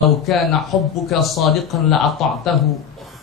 "Lau kana hubbuka shadiqan la ata'tahu,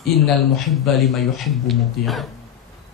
innal muhibba lima yuhibbu muti'u."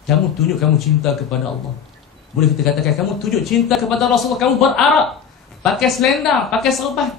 Kamu tunjuk kamu cinta kepada Allah. Boleh kita katakan kamu tunjuk cinta kepada Rasulullah, kamu berarak, pakai selendang, pakai serban,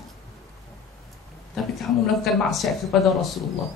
tapi kamu melakukan maksiat kepada Rasulullah.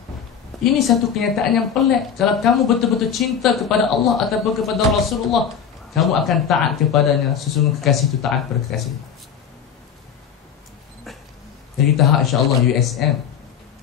Ini satu kenyataan yang pelik. Kalau kamu betul-betul cinta kepada Allah ataupun kepada Rasulullah, kamu akan taat kepadanya. Sesungguhnya kekasih itu taat kepada kekasih. Jadi tahap insya-Allah USM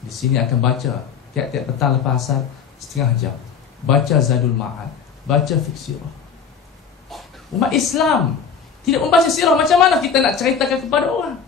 di sini akan baca tiap-tiap petang lepas asar setengah jam. Baca Zadul Ma'ad, baca fiqh sirah. Umat Islam tidak membaca sirah, macam mana kita nak ceritakan kepada orang?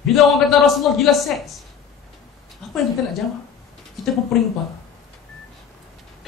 Bila orang kata Rasulullah gila seks, apa yang kita nak jawab? Kita berperingpah.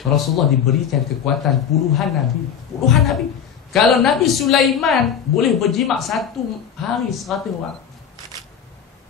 Rasulullah diberikan kekuatan puluhan Nabi. Puluhan Nabi. Kalau Nabi Sulaiman boleh berjimat satu hari 100 orang,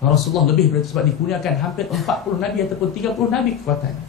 Rasulullah lebih daripada sebab dikurniakan hampir 40 Nabi ataupun 30 Nabi kekuatannya.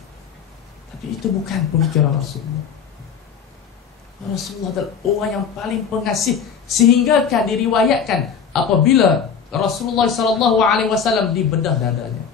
Tapi itu bukan pemikiran Rasulullah. Rasulullah adalah orang yang paling pengasih, sehingga diriwayatkan apabila Rasulullah SAW dibedah dadanya,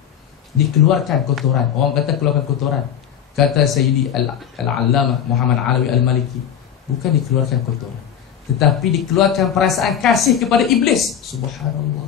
dikeluarkan kotoran. Orang kata keluarkan kotoran. Kata Sayyidi Al-Allamah Muhammad Alawi Al-Maliki, bukan dikeluarkan kotoran, tetapi dikeluarkan perasaan kasih kepada iblis. Subhanallah.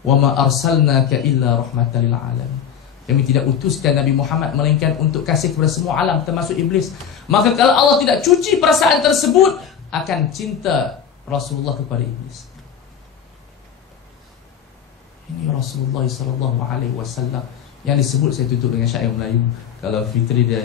Wa ma arsalnaka illa rahmatan lil alamin. Kami tidak utuskan Nabi Muhammad melainkan untuk kasih kepada semua alam, termasuk iblis. Maka kalau Allah tidak cuci perasaan tersebut, akan cinta Rasulullah kepada iblis. Ini Rasulullah SAW yang disebut. Saya tutup dengan syair Melayu. Kalau Fitri dia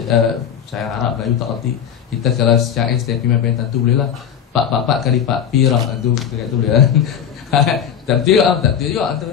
syair Arab, Melayu tak erti. Kita kalau syair setiap pimpinan tentu bolehlah. Pak kali Pak Pirah tu dekat tu boleh. Tak betul juga tu.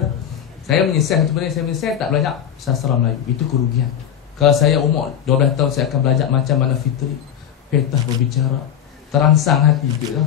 Saya menyesal satu benda, saya menyesal tak belajar sastra Melayu. Itu kerugian. Kalau saya umur 12 tahun, saya akan belajar macam mana Fitri petah berbicara, terangsang hati tu lah.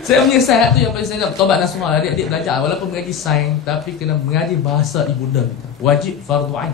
Saya menyesal tu yang paling saya nak tobat nasuhah. Adik-adik belajar walaupun mengaji sains, tapi kena mengaji bahasa ibunda kita. Wajib fardu ain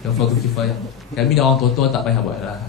dan fardu kifayah. Kami dah orang tua-tua tak payah buat lah.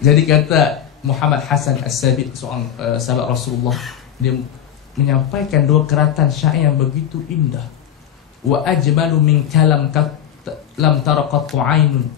Jadi kata Muhammad Hasan As-Sabiq, seorang sahabat Rasulullah, dia menyampaikan dua keratan syair yang begitu indah. Wa ajmalu min kalam lam taraqatu ainun,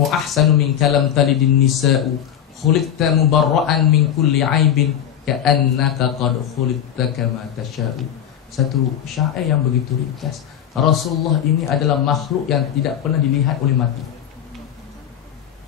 wa ahsanu min kalam talidin nisa'u, khuliqta mubarra'an min kulli aibin, ka'annaka qad khuliqta kama tasha'u. Satu syair yang begitu ringkas. Rasulullah ini adalah makhluk yang tidak pernah dilihat oleh mata.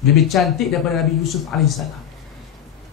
Lebih cantik daripada Nabi Yusuf AS.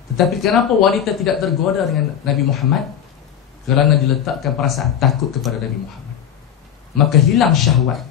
Tetapi kenapa wanita tidak tergoda dengan Nabi Muhammad? Kerana diletakkan perasaan takut kepada Nabi Muhammad, maka hilang syahwat.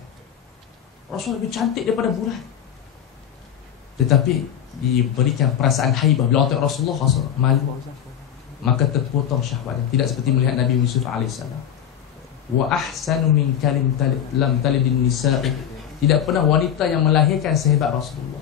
Rasul lebih cantik daripada bulan, tetapi diberikan perasaan haibah. Bila orang tengok Rasulullah, Rasul malu, maka terpotong syahwatnya. Tidak seperti melihat Nabi Yusuf AS. Wa ahsanu min kalim lam talidin nisa'i. Tidak pernah wanita yang melahirkan sehebat Rasulullah.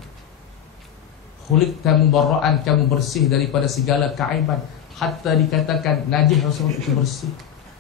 Khuliqta mubarra'an, kamu bersih daripada segala keaiban. Hatta dikatakan najis Rasulullah itu bersih,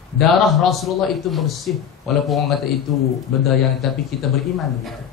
darah Rasulullah itu bersih. Walaupun orang kata itu benda yang, tapi kita beriman begitu.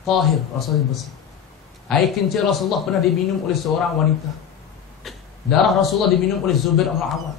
Tahir, Rasulullah bersih. Air kencing Rasulullah pernah diminum oleh seorang wanita. Darah Rasulullah diminum oleh Zubair bin Awam.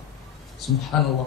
Subhanallah.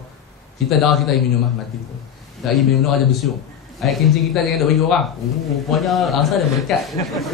Kita darah kita yang minum mati pun. Tak minum aja bersiung. Air kencing kita jangan ada bagi orang. Rupanya rasa ada berkat.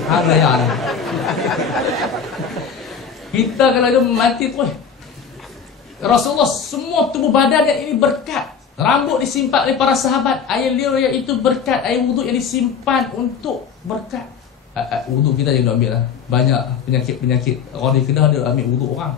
Hang raya lah. Kita kalau ada mati tu, Rasulullah semua tubuh badannya ini berkat. Rambut disimpan oleh para sahabat, air liur yang itu berkat, air wuduk yang disimpan untuk berkat. Wuduk kita jangan ambil lah. Banyak penyakit orang di Kedah dia ambil wuduk orang.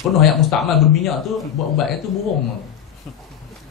Penuh ayat mustakmal berminyak tu, buat ubat itu bohong.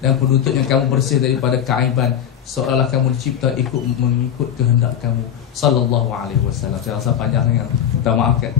Dan penuntutnya kamu bersih daripada keaiban, seolah-olah kamu dicipta mengikut kehendak kamu sallallahu alaihi wasallam. Saya rasa panjang sangat. Minta maafkan.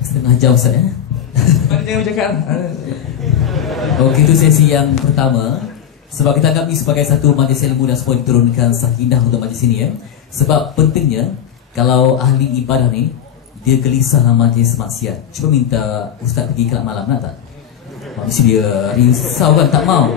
Setengah jam Ustaz ya. Jangan bercakap. Okey, itu sesi yang pertama. Sebab kita anggap ini sebagai satu majlis ilmu dan supaya diturunkan sakinah untuk majlis ini ya. Sebab pentingnya kalau ahli ibadah ni dia gelisah dalam majlis maksiat, cuba minta Ustaz pergi kelab malam, nak tak? Mesti dia risau kan, tak mau.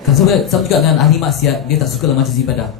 Kan sama juga dengan ahli maksiat, dia tak suka dalam majlis ibadah.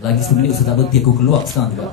Lagi sebelum ini Ustaz tak berhenti, aku keluar sekarang juga.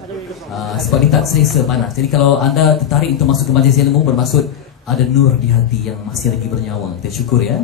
Sebab dia tak selesa panas. Jadi kalau anda tertarik untuk masuk ke majlis ilmu, bermaksud ada nur di hati yang masih lagi bernyawa. Kita syukur ya.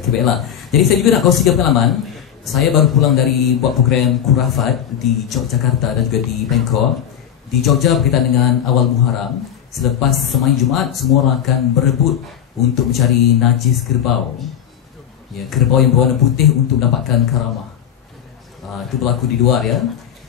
Okay, baiklah. Jadi saya juga nak kongsikan pengalaman. Saya baru pulang dari buat program Kurafat di Yogyakarta dan juga di Bangkok. Di Jogja berkaitan dengan awal Muharram. Selepas semain Jumaat, semua orang akan berebut untuk mencari najis kerbau. Ya, kerbau yang berwarna putih untuk mendapatkan karamah. Itu berlaku di luar ya.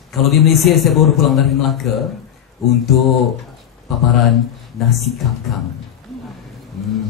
Kalau di Malaysia, saya baru pulang dari Melaka untuk paparan nasi kangkang.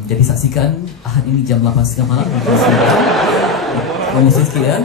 Jadi saksikan Ahad ini jam 8.30 malam. Promosi sikit ya.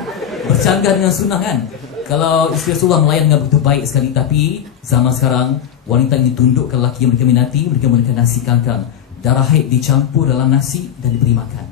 Bercanggah dengan sunnah kan. Kalau isteri Rasulullah melayan dengan begitu baik sekali, tapi zaman sekarang wanita ini tunduk ke lelaki yang mereka minati, mereka menggunakan nasi kangkang. Darah haid dicampur dalam nasi dan diberi makan.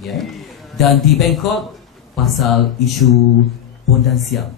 Ya. Dan di Bangkok pasal isu pondan siam.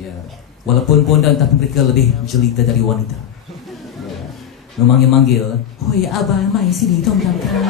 Ya. Walaupun pondan tapi mereka lebih jelita dari wanita. Ya. Memanggil-manggil, "Hoi abang, mai sini tong belakang."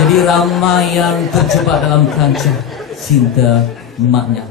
Jadi ramai yang terjebak dalam kancah cinta maknya.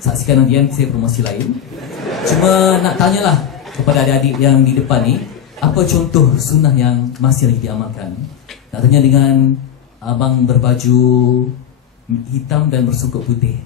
Saksikan nanti saya promosi lain. Cuma nak tanyalah kepada adik-adik yang di depan ni, apa contoh sunnah yang masih lagi diamalkan? Nak tanya dengan abang berbaju hitam dan bersukuk putih.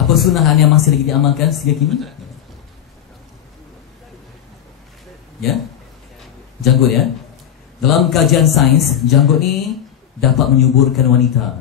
Apa sunnah yang masih lagi diamalkan sehingga kini? Ya? Janggut ya? Dalam kajian sains, janggut ni dapat menyuburkan wanita.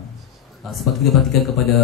Sebab kita perhatikan kepada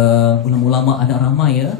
ulama-ulama anak ramai ya.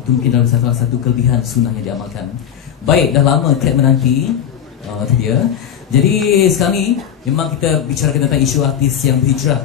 Itu mungkin adalah salah satu kelebihan sunnah yang diamalkan. Baik, dah lama Kat menanti. Itu dia. Jadi sekarang ni memang kita bicarakan tentang isu artis yang berhijrah.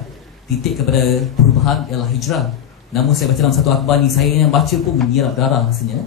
Titik kepada perubahan ialah hijrah. Namun saya baca dalam satu akhbar ni, saya yang baca pun menyirap darah rasanya.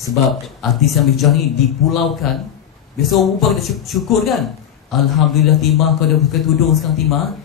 Sebab artis yang berhijrah ni dipulaukan. Biasa orang rumah kita syukur kan. Alhamdulillah Timah, kau dah buka tudung sekarang Timah.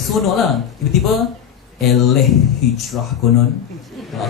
Seronok lah. Tiba-tiba eleh hijrah konon.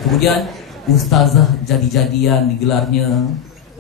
Kemudian ustazah jadi-jadian digelarnya.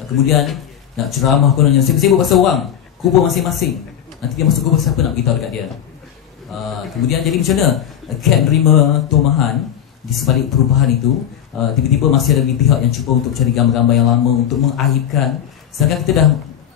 Kemudian nak ceramah kononnya, sibuk-sibuk pasal wang, kubur masing-masing. Nanti dia masuk kubur, siapa nak beritahu dekat dia? Kemudian jadi macam mana Kat menerima tomahan di sebalik perubahan itu? Tiba-tiba masih ada pihak yang cuba untuk cari gambar-gambar yang lama untuk mengaibkan. Sedangkan kita dah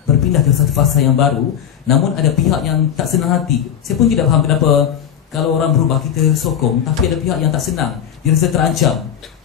berpindah ke satu fasa yang baru. Namun ada pihak yang tak senang hati. Saya pun tidak faham kenapa kalau orang berubah kita sokong, tapi ada pihak yang tak senang. Dia rasa terancam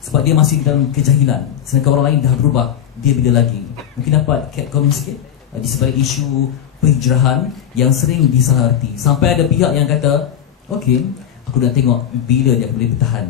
sebab dia masih dalam kejahilan. Sedangkan orang lain dah berubah, dia bila lagi. Mungkin dapat Kat komen sikit di sebalik isu penghijrahan yang sering disalaharti. Sampai ada pihak yang kata, "Okey, aku dah tengok bila dia boleh bertahan."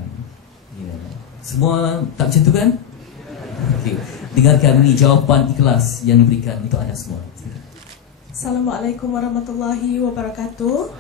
Ya. Semua tak macam tu kan? Okey, dengarkan ni jawapan ikhlas yang diberikan untuk anda semua. Assalamualaikum warahmatullahi wabarakatuh.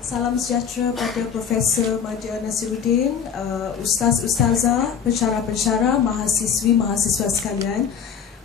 Salam sejahtera pada Profesor Madya Nasiruddin, Ustaz-Ustazah, pensyarah-pensyarah, mahasiswi-mahasiswa sekalian.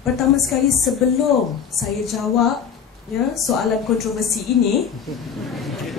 Pertama sekali sebelum saya jawab ya, soalan kontroversi ini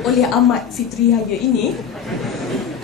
oleh Ahmad Fitri Haya ini,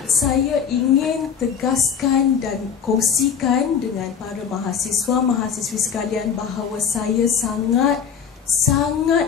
saya ingin tegaskan dan kongsikan dengan para mahasiswa-mahasiswi sekalian bahawa saya sangat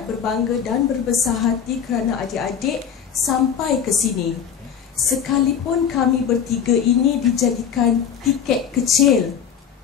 berbangga dan berbesar hati kerana adik-adik sampai ke sini. Sekalipun kami bertiga ini dijadikan tiket kecil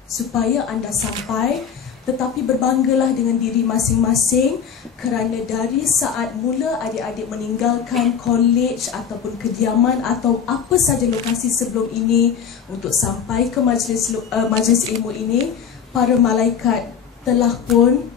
supaya anda sampai, tetapi berbanggalah dengan diri masing-masing kerana dari saat mula adik-adik meninggalkan college ataupun kediaman atau apa saja lokasi sebelum ini untuk sampai ke majlis ilmu ini, para malaikat telah pun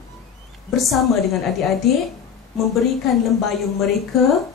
bersama dengan adik-adik memberikan lembayung mereka,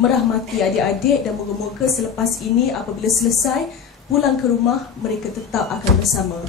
merahmati adik-adik, dan moga-moga selepas ini apabila selesai pulang ke rumah mereka tetap akan bersama.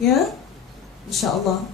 Ya, insya-Allah.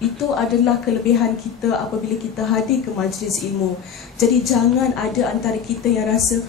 Itu adalah kelebihan kita apabila kita hadir ke majlis ilmu. Jadi jangan ada antara kita yang rasa,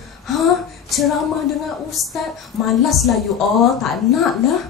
ceramah dengan ustaz, malaslah you all, tak nak lah.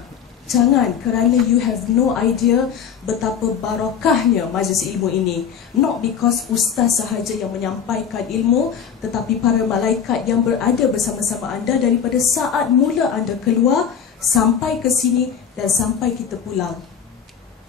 Jangan, kerana you have no idea betapa barakahnya majlis ilmu ini. Not because ustaz sahaja yang menyampaikan ilmu, tetapi para malaikat yang berada bersama-sama anda daripada saat mula anda keluar sampai ke sini dan sampai kita pulang.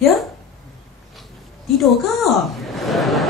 Ya? Tidur ke?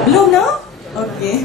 Belum nak? Okey.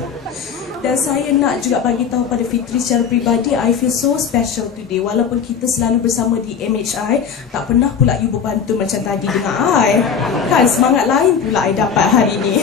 Dan saya nak juga bagi tahu pada Fitri secara peribadi, I feel so special today. Walaupun kita selalu bersama di MHI, tak pernah pula you berbantu macam tadi dengan I. Kan semangat lain pula I dapat hari ini.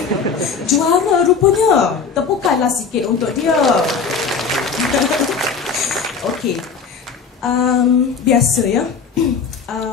Juara rupanya. Tepukanlah sikit untuk dia. Okey. Biasa ya.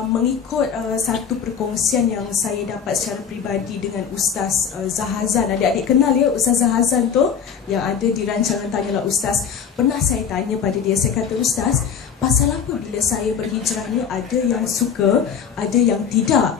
Mengikut satu perkongsian yang saya dapat secara peribadi dengan Ustaz Zahazan. Adik-adik kenal ya Ustaz Zahazan tu yang ada di rancangan Tanyalah Ustaz. Pernah saya tanya pada dia, saya kata, Ustaz, pasal apa bila saya berhijrah ni ada yang suka, ada yang tidak?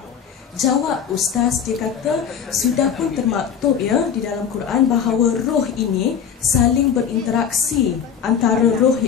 Jawab Ustaz, dia kata sudah pun termaktub ya di dalam Quran bahawa roh ini saling berinteraksi antara roh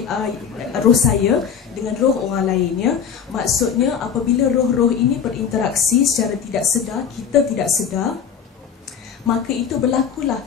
saya dengan roh orang lainnya. Maksudnya apabila roh-roh ini berinteraksi secara tidak sedar, kita tidak sedar, maka itu berlakulah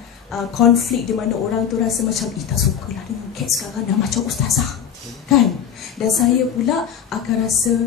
konflik di mana orang tu rasa macam tak sukalah dengan Kat sekarang dah macam ustazah, kan? Dan saya pula akan rasa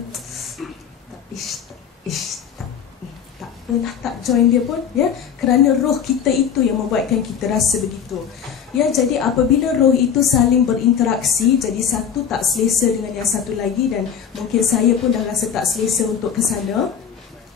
tak join dia pun ya, kerana roh kita itu yang membuatkan kita rasa begitu ya. Jadi apabila roh itu saling berinteraksi, jadi satu tak selesa dengan yang satu lagi, dan mungkin saya pun dah rasa tak selesa untuk ke sana.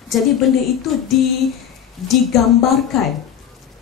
Jadi benda itu digambarkan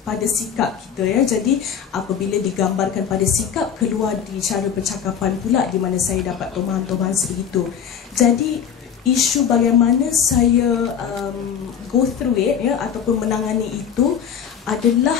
pada sikap kita ya. Jadi apabila digambarkan pada sikap, keluar di cara percakapan pula, di mana saya dapat tomahan-tomahan sebegitu. Jadi isu bagaimana saya go through it ya, ataupun menangani itu adalah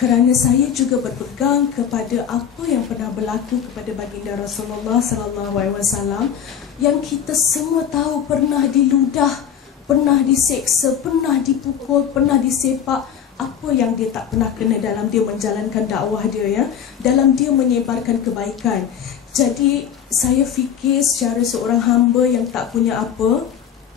kerana saya juga berpegang kepada apa yang pernah berlaku kepada baginda Rasulullah SAW, yang kita semua tahu pernah diludah, pernah diseksa, pernah dipukul, pernah disepak. Apa yang dia tak pernah kena dalam dia menjalankan dakwah dia ya, dalam dia menyebarkan kebaikan. Jadi saya fikir secara seorang hamba yang tak punya apa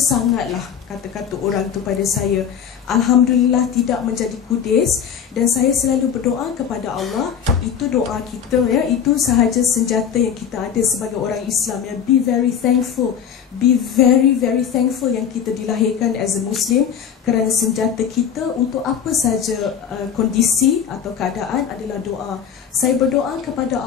sangatlah kata-kata orang tu pada saya. Alhamdulillah tidak menjadi kudis, dan saya selalu berdoa kepada Allah. Itu doa kita ya, itu sahaja senjata yang kita ada sebagai orang Islam ya. Be very thankful, be very very thankful yang kita dilahirkan as a Muslim, kerana senjata kita untuk apa saja kondisi atau keadaan adalah doa. Saya berdoa kepada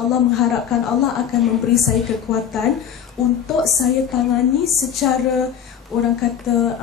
Allah, mengharapkan Allah akan memberi saya kekuatan untuk saya tangani secara, orang kata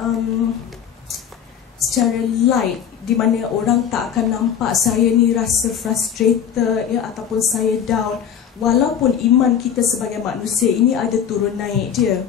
secara light, di mana orang tak akan nampak saya ni rasa frustrated ya, ataupun saya down. Walaupun iman kita sebagai manusia ini ada turun naik dia.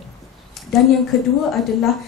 Dan yang kedua adalah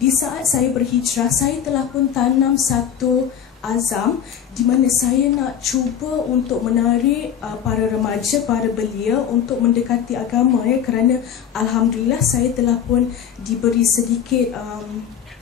di saat saya berhijrah, saya telah pun tanam satu azam di mana saya nak cuba untuk menarik para remaja, para belia untuk mendekati agama ya, kerana alhamdulillah saya telah pun diberi sedikit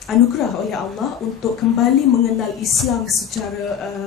anugerah oleh Allah untuk kembali mengenal Islam secara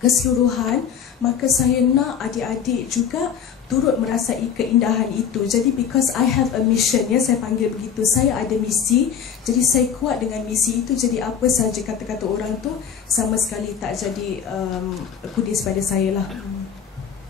keseluruhan. Maka saya nak adik-adik juga turut merasai keindahan itu. Jadi because I have a mission ya, saya panggil begitu, saya ada misi. Jadi saya kuat dengan misi itu. Jadi apa saja kata-kata orang tu sama sekali tak jadi kudis pada saya lah.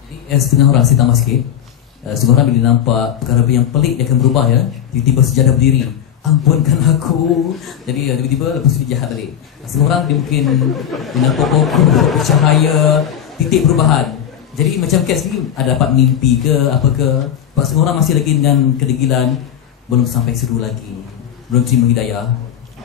Jadi setengah orang saya tambah sikit. Setengah orang bila nampak perkara yang pelik dia akan berubah ya. Tiba-tiba sejadah berdiri, ampunkan aku. Jadi tiba-tiba lepas itu dia jahat tadi. Setengah orang dia mungkin dia nampak pokok bercahaya, titik perubahan. Jadi macam Kat sendiri ada dapat mimpi ke apa ke? Sebab setengah orang masih lagi dengan kedegilan, belum sampai seru lagi, belum terima hidayah.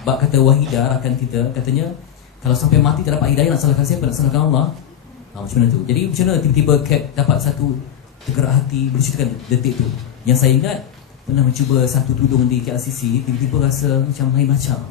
Sebab kata Wahidah rakan kita, katanya kalau sampai mati tak dapat hidayah, nak salahkan siapa? Nak salahkan Allah. Macam mana tu? Jadi macam mana tiba-tiba Kat dapat satu tergerak hati, berceritakan detik tu. Yang saya ingat pernah mencuba satu tudung di KLCC, tiba-tiba rasa macam lain macam.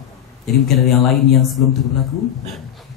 Jadi mungkin ada yang lain yang sebelum tu berlaku.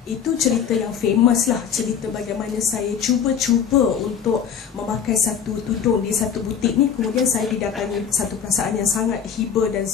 Itu cerita yang famous lah, cerita bagaimana saya cuba-cuba untuk memakai satu tudung di satu butik ni, kemudian saya didatangi satu perasaan yang sangat hibur dan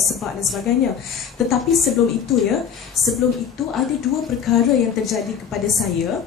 sepak dan sebagainya. Tetapi sebelum itu ya, sebelum itu ada dua perkara yang terjadi kepada saya.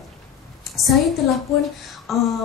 Saya telah pun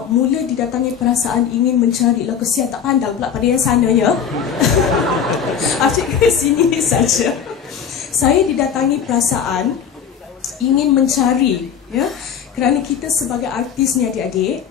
mula didatangi perasaan ingin mencari lah, kesian tak pandang pula pada yang sana ya. Asyik ke sini saja. Saya didatangi perasaan ingin mencari ya, kerana kita sebagai artis ni adik-adik,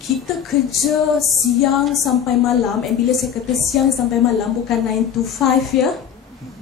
kita kerja siang sampai malam. And bila saya kata siang sampai malam, bukan 9 to 5 ya,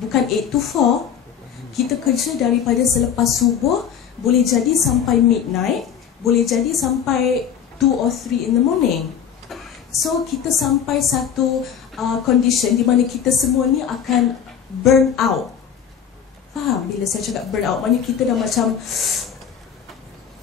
bukan 8 to 4. Kita kerja daripada selepas subuh boleh jadi sampai midnight, boleh jadi sampai 2 or 3 in the morning. So kita sampai satu condition di mana kita semua ni akan burn out. Faham bila saya cakap burn out? Maksudnya kita dah macam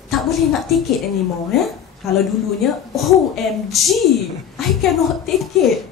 tak boleh nak take it anymore, ya? Kalau dulunya, OMG, I cannot take it.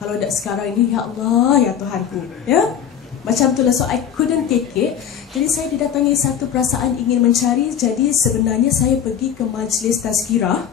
Kalau tak sekarang ini, ya Allah, ya Tuhanku, ya? Macam itulah, so I couldn't take it. Jadi saya didatangi satu perasaan ingin mencari. Jadi sebenarnya saya pergi ke majlis tazkirah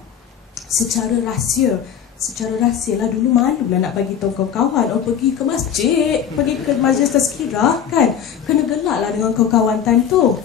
secara rahsia. Secara rahsia lah, dulu malu lah nak bagi tahu kawan-kawan. Pergi ke masjid, pergi ke majlis tazkirah kan, kena gelak lah dengan kawan-kawan time tu.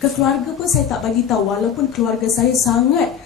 Ke keluarga pun saya tak bagi tahu, walaupun keluarga saya sangat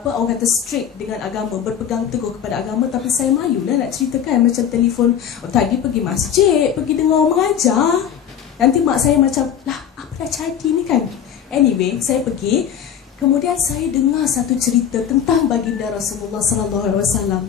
orang kata strict dengan agama, berpegang teguh kepada agama, tapi saya malu lah nak ceritakan. Macam telefon, tadi pergi masjid, pergi dengar orang mengajar, nanti mak saya macam, lah apa dah jadi ni kan. Anyway, saya pergi. Kemudian saya dengar satu cerita tentang baginda Rasulullah SAW.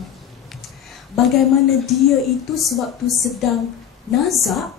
Bagaimana dia itu sewaktu sedang nazak,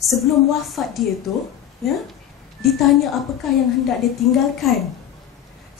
sebelum wafat dia tu, ya, ditanya apakah yang hendak dia tinggalkan.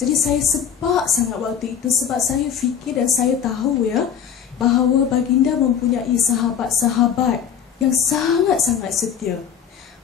Jadi saya sebab sangat waktu itu, sebab saya fikir dan saya tahu, ya, bahawa baginda mempunyai sahabat-sahabat yang sangat-sangat setia,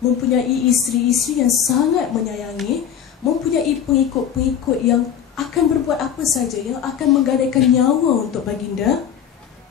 mempunyai isteri-isteri yang sangat menyayangi, mempunyai pengikut-pengikut yang akan berbuat apa saja, yang akan menggadaikan nyawa untuk baginda.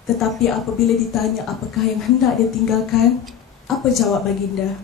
Tetapi apabila ditanya apakah yang hendak dia tinggalkan, apa jawab baginda?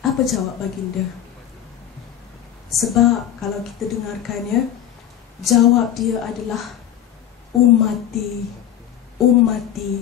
Apa jawab baginda? Sebab kalau kita dengarkannya, jawab dia adalah ummati, ummati,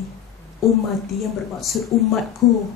ummati, yang bermaksud umatku,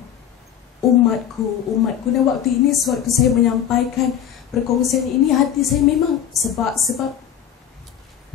umatku, umatku. Dan waktu ini, sewaktu saya menyampaikan perkongsian ini, hati saya memang sebab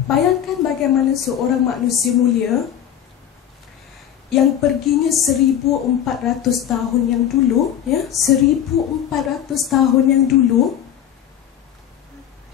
bayangkan bagaimana seorang manusia mulia yang perginya 1400 tahun yang dulu, ya, 1400 tahun yang dulu.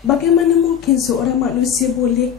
Bagaimana mungkin seorang manusia boleh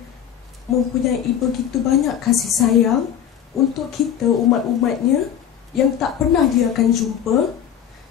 mempunyai begitu banyak kasih sayang untuk kita, umat-umatnya, yang tak pernah dia akan jumpa,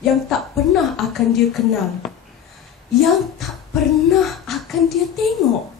yang tak pernah akan dia kenal, yang tak pernah akan dia tengok.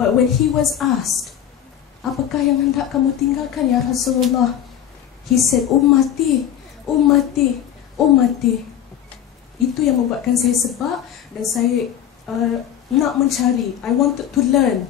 But when he was asked, apakah yang hendak kamu tinggalkan ya Rasulullah? He said, ummati, ummati, ummati. Itu yang membuatkan saya sebab, dan saya nak mencari. I wanted to learn.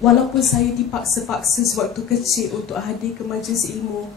Walaupun saya dipaksa-paksa sewaktu kecil untuk hadir ke majlis ilmu,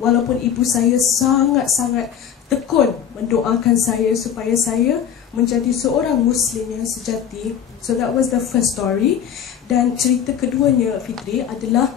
walaupun ibu saya sangat-sangat tekun mendoakan saya supaya saya menjadi seorang Muslim yang sejati. So that was the first story. Dan cerita keduanya, Fitri, adalah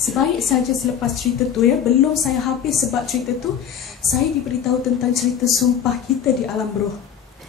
sebaik saja selepas cerita tu, ya, belum saya habis sebab cerita tu, saya diberitahu tentang cerita sumpah kita di alam roh.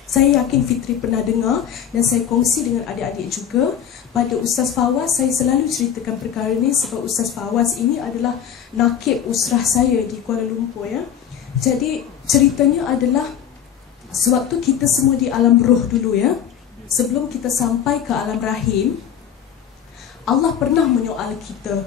Saya yakin Fitri pernah dengar dan saya kongsi dengan adik-adik juga. Pada Ustaz Fawaz, saya selalu ceritakan perkara ini sebab Ustaz Fawaz ini adalah nakib usrah saya di Kuala Lumpur, ya. Jadi ceritanya adalah sewaktu kita semua di alam roh dulu, ya, sebelum kita sampai ke alam rahim, Allah pernah menyoal kita,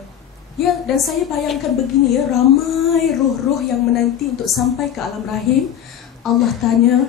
ya. Dan saya bayangkan begini, ya, ramai roh-roh yang menanti untuk sampai ke alam rahim. Allah tanya,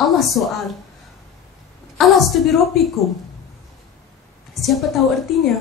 Allah soal, alastu bi rabbikum? Siapa tahu artinya?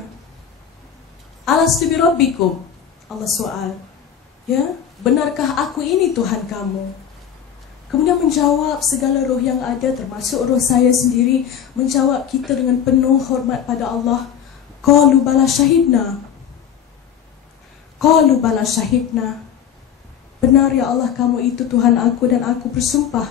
Alastu bi rabbikum? Allah soal, ya, benarkah aku ini Tuhan kamu? Kemudian menjawab segala roh yang ada, termasuk roh saya sendiri, menjawab kita dengan penuh hormat pada Allah. Qalu bala syahidna. Qalu bala syahidna. Benar ya Allah, kamu itu Tuhan aku dan aku bersumpah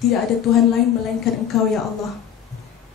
tidak ada Tuhan lain melainkan Engkau ya Allah.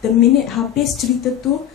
Dan minit habis cerita tu,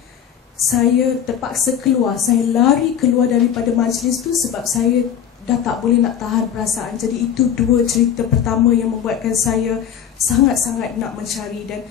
saya terpaksa keluar. Saya lari keluar daripada majlis tu sebab saya dah tak boleh nak tahan perasaan. Jadi itu dua cerita pertama yang membuatkan saya sangat-sangat nak mencari. Dan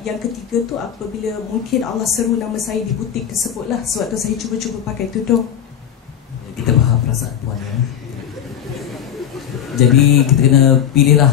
yang ketiga tu apabila mungkin Allah seru nama saya di butik tersebut lah, sewaktu saya cuba-cuba pakai tudung. Kita faham perasaan puan, ya. Jadi kita kena pilihlah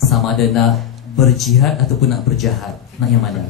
sama ada nak berjihad ataupun nak berjahat. Nak yang mana?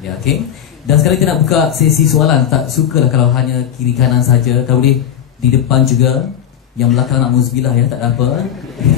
Ya, okey. Dan sekarang kita nak buka sesi soalan. Tak sukalah kalau hanya kiri kanan saja. Tak boleh di depan juga. Yang belakang nak muzbilah ya, tak ada apa.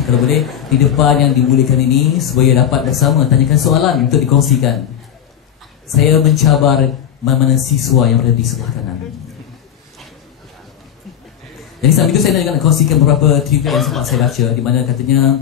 Kalau boleh di depan yang dimuliakan ini, supaya dapat bersama tanyakan soalan untuk dikongsikan. Saya mencabar mana-mana siswa yang berada di sebelah kanan. Jadi saat itu saya nak kongsikan beberapa trivia yang sempat saya baca, di mana katanya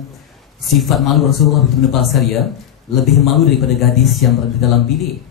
sifat malu Rasulullah begitu menebal sekali ya, lebih malu daripada gadis yang berada di dalam bilik.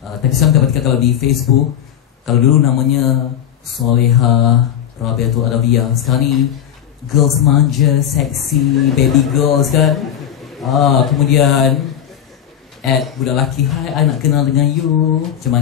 Tapi saya mendapatkan kalau di Facebook, kalau dulu namanya Soleha Rabiatul Adawiyah, sekarang ni girls manja, seksi, baby girls kan. Kemudian budak lelaki, hai, I nak kenal dengan you. Macam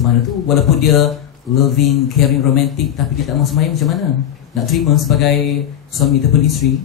mana tu? Walaupun dia loving, caring, romantic, tapi dia tak mau sembahyang, macam mana? Nak terima sebagai suami ataupun isteri?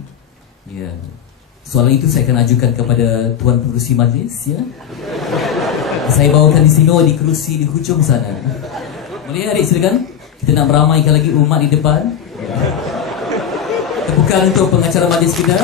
Ya. Soalan itu saya akan ajukan kepada Tuan Pengerusi Majlis ya. Saya bawakan di sini di kerusi di hujung sana. Boleh adik silakan? Kita nak meramaikan lagi umat di depan. Tepukan untuk pengacara majlis kita.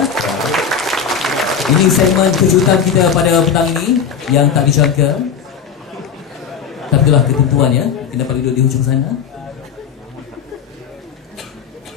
Ini segmen kejutan kita pada petang ini yang tak dijangka. Tapi itulah ketentuan ya. Kita dapat duduk di hujung sana.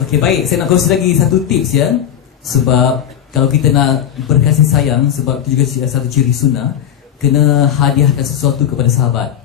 Okey, baik, saya nak kongsi lagi satu tips ya. Sebab kalau kita nak berkasih sayang, sebab itu juga satu ciri sunnah, kena hadiahkan sesuatu kepada sahabat.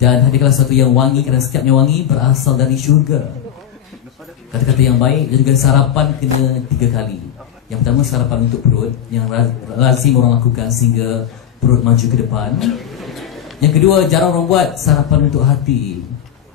Dan hadiahkanlah sesuatu yang wangi, kerana setiapnya wangi berasal dari syurga. Kata-kata yang baik dan juga sarapan kena 3 kali. Yang pertama sarapan untuk perut, yang lazim orang lakukan sehingga perut maju ke depan. Yang kedua, jarang orang buat sarapan untuk hati,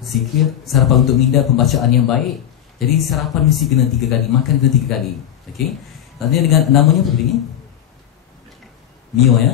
zikir, sarapan untuk minda, pembacaan yang baik. Jadi sarapan mesti kena 3 kali, makan kena 3 kali. Okey. Nanti dengan namanya apa tadi? Mio ya.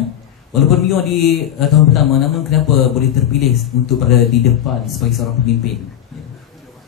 Walaupun Mio di tahun pertama, namun kenapa boleh terpilih untuk berada di depan sebagai seorang pemimpin?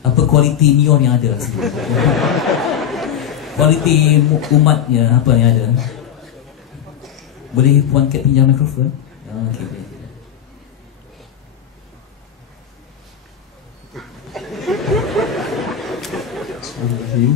Apa kualiti Mio yang ada? Kualiti umatnya apa yang ada? Boleh Puan Kat pinjam mikrofon? Okey. Bismillahirrahmanirrahim.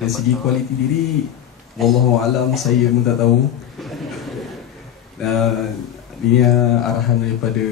Dari segi kualiti diri, wallahualam, saya pun tak tahu. Ini arahan daripada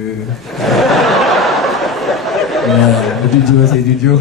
jujur, saya jujur.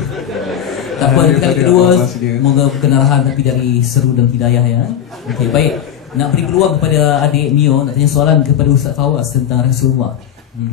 Tak apa, kali kedua semoga bukan arahan tapi dari seru dan hidayah ya. Okey, baik. Nak beri peluang kepada adik Mio nak tanya soalan kepada Ustaz Fawaz tentang Rasulullah.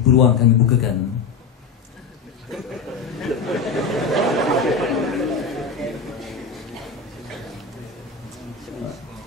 Peluang kami bukakan.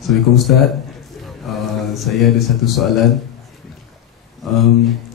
Assalamualaikum Ustaz. Saya ada satu soalan.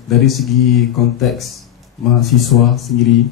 Dari segi konteks mahasiswa sendiri,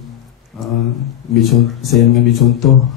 saya mengambil contoh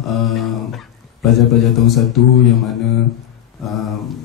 pelajar-pelajar tahun 1 yang mana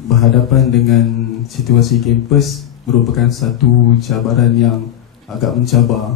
berhadapan dengan situasi kampus merupakan satu cabaran yang agak mencabar.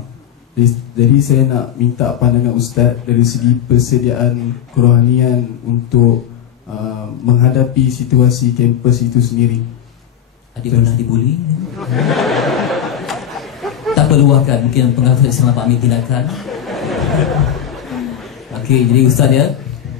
Jadi saya nak minta pandangan Ustaz dari segi persediaan kerohanian untuk menghadapi situasi kampus itu sendiri. Adik pernah dibuli? Tak perluahkan, mungkin penghafal Islam Pak Amir tindakan. Okey, jadi Ustaz ya,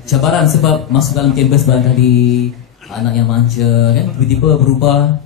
cabaran sebab masuk dalam kampus barangkali anak yang manja kan, tiba-tiba berubah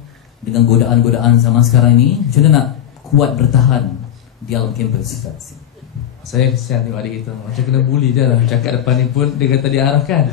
dengan godaan-godaan zaman sekarang ini. Macam mana nak kuat bertahan di dalam kampus Ustaz? Saya kesian tengok adik kita, macam kena bully dia lah. Cakap depan ni pun dia kata dia arahkan.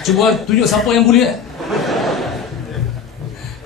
Cuba tunjuk siapa yang bully.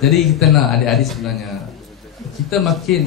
Jadi kita nak adik-adik sebenarnya, kita makin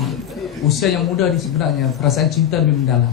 usia yang muda ni sebenarnya perasaan cinta lebih mendalam.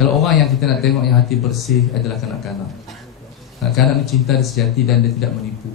Kalau orang yang kita nak tengok yang hati bersih adalah kanak-kanak. Kanak-kanak ni cinta dia sejati dan dia tidak menipu.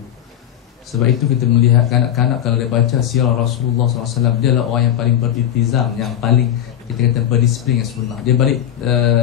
Sebab itu kita melihat kanak-kanak kalau dia baca sirah Rasulullah SAW, dia adalah orang yang paling beriltizam, yang paling kita kata berdisiplin yang sebenar. Dia balik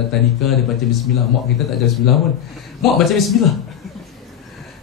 tadika, dia baca bismillah. Mak kita tak baca bismillah pun. Mak baca bismillah.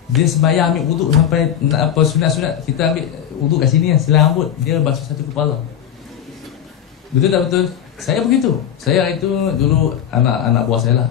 Dia sembahyang ambil wuduk sampai apa sunat-sunat, kita ambil wuduk kat sini, silang rambut, dia basuh satu kepala. Betul tak betul? Saya begitu. Saya itu dulu anak buah saya lah,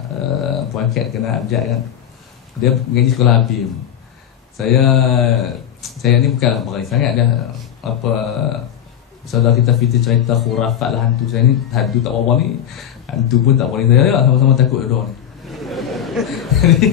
Puan Kat kena abjad kan. Dia mengaji sekolah Habib. Saya ni bukanlah berani sangat dah apa saudara kita Fitri cerita khurafat lah hantu. Saya ni hantu tak berapa ni, hantu pun tak berani saya lah, sama-sama takut dua ni. Jadi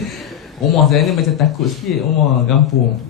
rumah saya ni macam takut sikit, rumah kampung.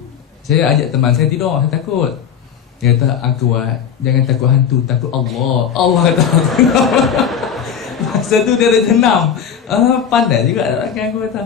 Saya ajak teman saya tidur, saya takut. Dia kata, "Aku jangan takut hantu, takut Allah." Allah kata. Masa tu dia ada 6. Pandai juga kan aku kata.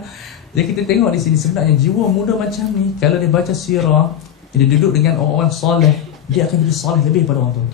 Jadi kita tengok di sini sebenarnya jiwa muda macam ni, kalau dia baca sirah, dia duduk dengan orang-orang soleh, dia akan jadi soleh lebih daripada orang tua.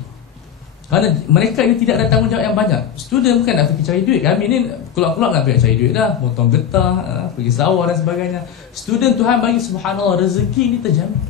Kerana mereka ini tidak ada tanggungjawab yang banyak. Student bukan nak pergi cari duit. Kami ni keluar-keluar nak pergi cari duit dah, potong getah, pergi sawah dan sebagainya. Student Tuhan bagi subhanallah rezeki ini terjamin.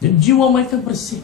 Dan jiwa mereka bersih.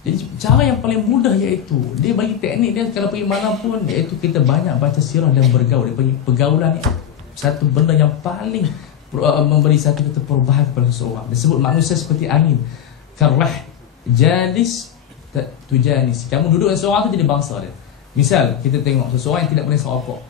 Jadi cara yang paling mudah iaitu dia bagi teknik dia kalau pergi mana pun, iaitu kita banyak baca sirah dan bergaul. Dia panggil pergaulan ni satu benda yang paling memberi satu kata perubahan kepada seseorang. Disebut manusia seperti angin. Karah jalis tujanis. Kamu duduk dengan seseorang tu jadi bangsa dia. Misal kita tengok seseorang yang tidak pernah serokok,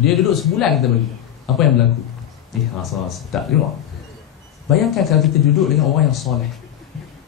dia duduk sebulan kita bagi, apa yang berlaku? Rasa sedap tengok. Bayangkan kalau kita duduk dengan orang yang soleh,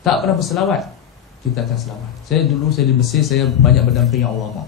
tak pernah berselawat, kita akan selamat. Saya di Mesir, saya banyak berdampingi ulama.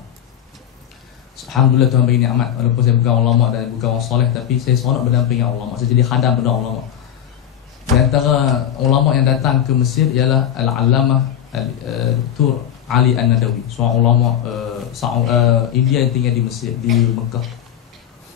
Alhamdulillah Tuhan bagi nikmat. Walaupun saya bukan ulama dan bukan orang soleh, tapi saya seronok berdampingi ulama. Saya jadi khadam pada ulama. Di antara ulama yang datang ke Mesir ialah Al-Allamah Dr. Ali An-Nadawi, seorang ulama India yang tinggal di Mesir, di Mekah.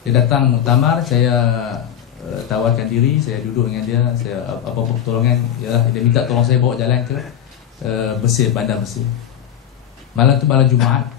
Dia datang muktamar, saya tawarkan diri, saya duduk dengan dia, saya apa-apa pertolongan, ialah dia minta tolong saya bawa jalan ke Mesir, bandar Mesir. Malam tu malam Jumaat.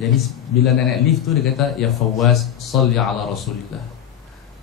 Jadi bila naik lift tu dia kata, ya Fawaz salli ala Rasulillah.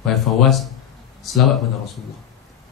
Wahai Fawaz, selawat kepada Rasulullah.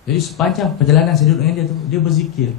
Jadi sepanjang perjalanan saya duduk dengan dia tu, dia berzikir.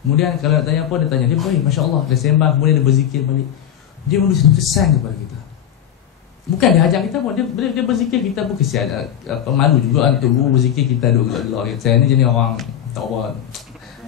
Kemudian kalau nak tanya apa, dia tanya, dia baik, Masya Allah, dia sembang, kemudian dia berzikir balik. Dia menulis pesan kepada kita. Bukan dia ajak kita pun, dia berzikir, kita pun kesian, malu juga kan, tunggu berzikir, kita duduk gelak-gelak. Saya ni jenis orang, tak apa,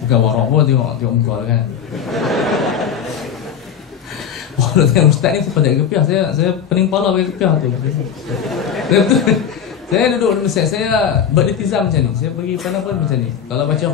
bukan warak pun, tengok muka kan. Kalau tengok ustaz ni, saya pandai kepiah, saya pening kepala pakai kepiah tu. Saya duduk di Mesir, saya beritizam macam ni. Saya pergi mana pun macam ni. Kalau baca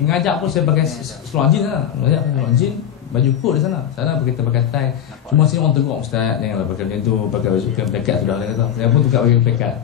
pengajak pun saya pakai seluar jin sana. Seluar jin, baju kot di sana. Sana kita pakai tie. Cuma sini orang tegur, ustaz janganlah pakai macam tu, pakai baju pekat sudah dia kata. Saya pun tukar pakai pekat.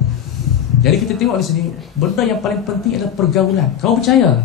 Jadi kita tengok di sini, benda yang paling penting adalah pergaulan. Kau percaya?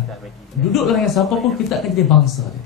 Duduk dengan siapa pun kita akan jadi bangsa dia.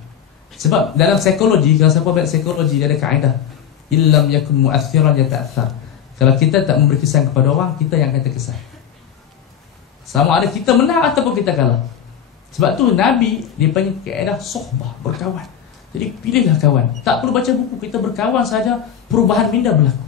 Sebab dalam psikologi, kalau siapa belajar psikologi, dia ada kaedah illam yakun mu'athiran yata'athar. Kalau kita tak memberi kesan kepada orang, kita yang akan terkesan. Sama ada kita menang ataupun kita kalah. Sebab tu Nabi dia panggil kaedah sohbah, berkawan. Jadi pilihlah kawan. Tak perlu baca buku, kita berkawan saja, perubahan minda berlaku.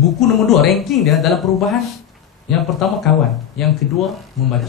Buku nombor 2 ranking dia dalam perubahan. Yang pertama kawan, yang kedua membaca.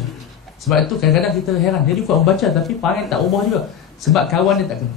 Sebab itu kadang-kadang kita heran, dia juga membaca tapi panggil tak ubah juga. Sebab kawan dia tak kena.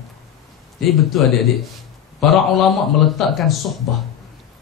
Jadi betul adik-adik, para ulama meletakkan sohbah,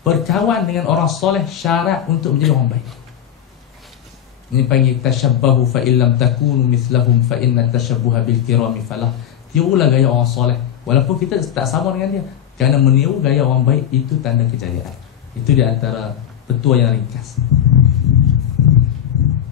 berkawan dengan orang soleh, syarat untuk menjadi orang baik. Ini panggil tashabbahu fa illam takunu mithlahum fa inna tashabbuha bil kirami falah. Tirulah gaya orang soleh walaupun kita tak sama dengan dia. Kerana meniru gaya orang baik itu tanda kejayaan. Itu di antara petua yang ringkas.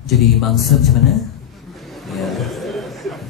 Jadi mangsa macam mana? Ya.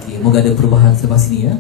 Okay, moga ada perubahan selepas ini ya.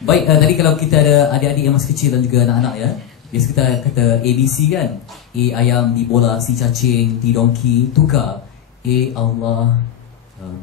Baik, tadi kalau kita ada adik-adik yang masih kecil dan juga anak-anak ya, biasa kita kata ABC kan. A ayam, B bola, C cacing, D donkey, tukar. A Allah,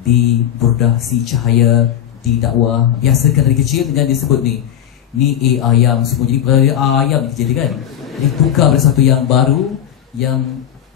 B burdah, C cahaya, D dakwah. Biasa kan dari kecil dengan disebut ni. Ni A ayam semua jadi A ayam jadi kan. Jadi tukar pada satu yang baru yang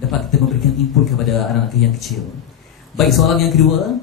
dapat kita memberikan input kepada anak-anak yang kecil. Baik, soalan yang kedua.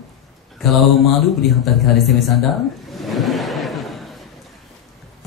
Kalau malu boleh hantarkan SMS anda.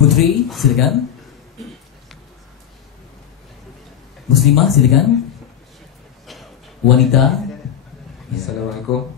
Putri, silakan. Muslimah, silakan. Wanita. Assalamualaikum.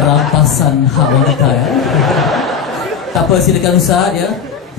Rampasan hak wanita ya. Tak apa, silakan Ustaz ya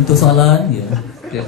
untuk soalan ya. Ya.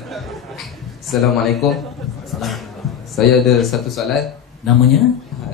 Assalamualaikum. Salam. Saya ada satu soalan. Namanya?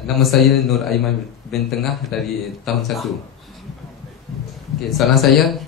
Nama saya Nur Aiman bin Tengah dari tahun 1. Okey, soalan saya,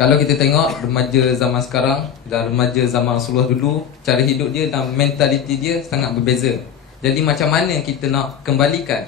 kalau kita tengok remaja zaman sekarang dan remaja zaman Rasulullah dulu, cara hidup dia dan mentaliti dia sangat berbeza. Jadi macam mana kita nak kembalikan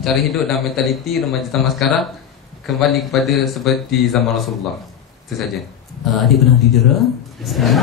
cara hidup dan mentaliti remaja zaman sekarang kembali kepada seperti zaman Rasulullah? Itu saja. Adik pernah didera sekarang?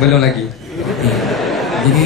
Belum lagi. Okay. Jadi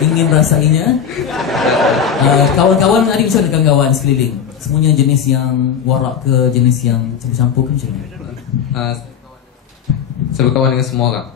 ingin merasainya. Kawan-kawan adik macam mana kawan-kawan sekeliling? Semuanya jenis yang warak ke, jenis yang campur-campur ke macam mana? Saya berkawan dengan semua orang.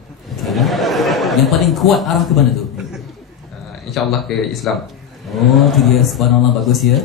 Yang paling kuat arah ke mana tu? InsyaAllah ke Islam. Oh, tu dia, subhanallah, bagus ya.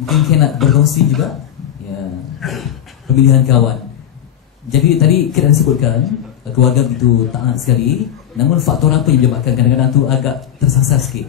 Mungkin Ken nak berkongsi juga ya, pemilihan kawan. Jadi tadi kita dah sebutkan keluarga begitu taat sekali. Namun faktor apa yang menyebabkan kadang-kadang tu agak tersasar sikit?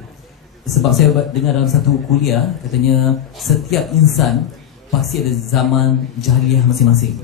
Sebab saya dengar dalam satu kuliah, katanya setiap insan pasti ada zaman jahiliah masing-masing.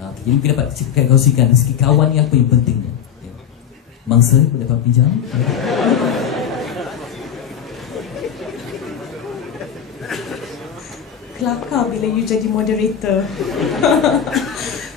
Jadi mungkin dapat kongsikan dari segi kawan ni apa yang pentingnya ya. Mangsa boleh dapat pinjam? Kelakar bila you jadi moderator.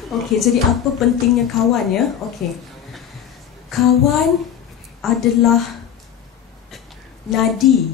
Okey, jadi apa pentingnya kawan ya? Okey. Kawan adalah nadi.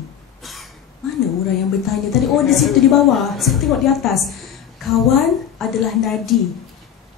Mana orang yang bertanya tadi? Oh, di situ di bawah. Saya tengok di atas. Kawan adalah nadi.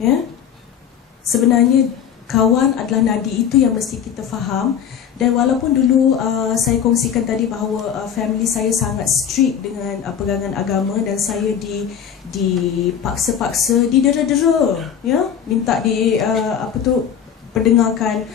Ya? Sebenarnya kawan adalah nadi, itu yang mesti kita faham. Dan walaupun dulu saya kongsikan tadi bahawa family saya sangat strict dengan pegangan agama, dan saya dipaksa-paksa, didera-dera, ya, minta perdengarkan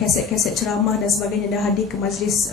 kaset-kaset ceramah dan sebagainya, dan hadir ke majlis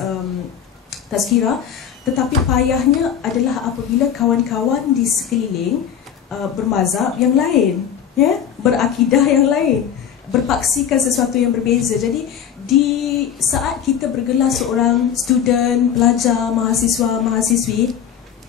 tazkirah. Tetapi payahnya adalah apabila kawan-kawan di sekeliling bermazhab yang lain, ya, berakidah yang lain, berpaksikan sesuatu yang berbeza. Jadi di saat kita bergelar seorang student, pelajar, mahasiswa, mahasiswi,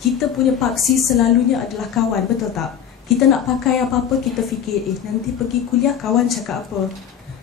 kita punya paksi selalunya adalah kawan, betul tak? Kita nak pakai apa-apa, kita fikir, nanti pergi kuliah kawan cakap apa.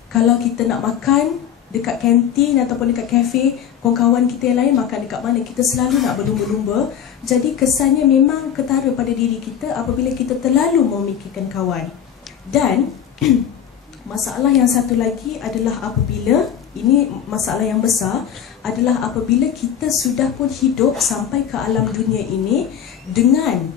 Kalau kita nak makan dekat kantin ataupun dekat kafe, kawan-kawan kita yang lain makan dekat mana, kita selalu nak berlumba-lumba. Jadi kesannya memang ketara pada diri kita apabila kita terlalu memikirkan kawan. Dan masalah yang satu lagi adalah apabila, ini masalah yang besar, adalah apabila kita sudah pun hidup sampai ke alam dunia ini dengan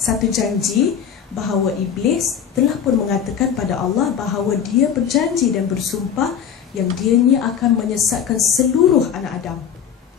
satu janji bahawa iblis telah pun mengatakan pada Allah bahawa dia berjanji dan bersumpah yang dianya akan menyesatkan seluruh anak Adam.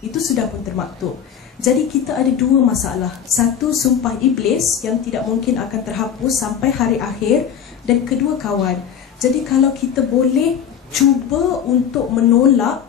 Itu sudah pun termaktub. Jadi kita ada dua masalah. Satu, sumpah iblis yang tidak mungkin akan terhapus sampai hari akhir, dan kedua, kawan. Jadi kalau kita boleh cuba untuk menolak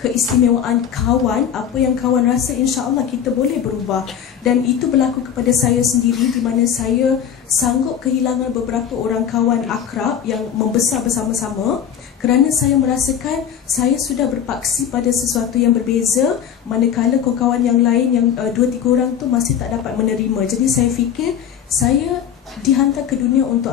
keistimewaan kawan, apa yang kawan rasa, insya-Allah kita boleh berubah. Dan itu berlaku kepada saya sendiri, di mana saya sanggup kehilangan beberapa orang kawan akrab yang membesar bersama-sama kerana saya merasakan saya sudah berpaksi pada sesuatu yang berbeza, manakala kawan-kawan yang lain yang 2-3 orang tu masih tak dapat menerima. Jadi saya fikir, saya dihantar ke dunia untuk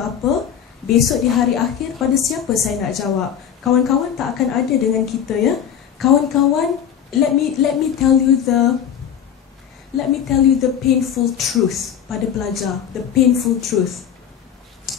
apa? Besok di hari akhir, pada siapa saya nak jawab? Kawan-kawan tak akan ada dengan kita, ya. Kawan-kawan, let me tell you the painful truth pada pelajar, the painful truth.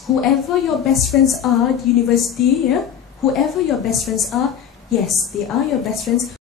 Whoever your best friends are di university, ya, whoever your best friends are, yes, they are your best friends.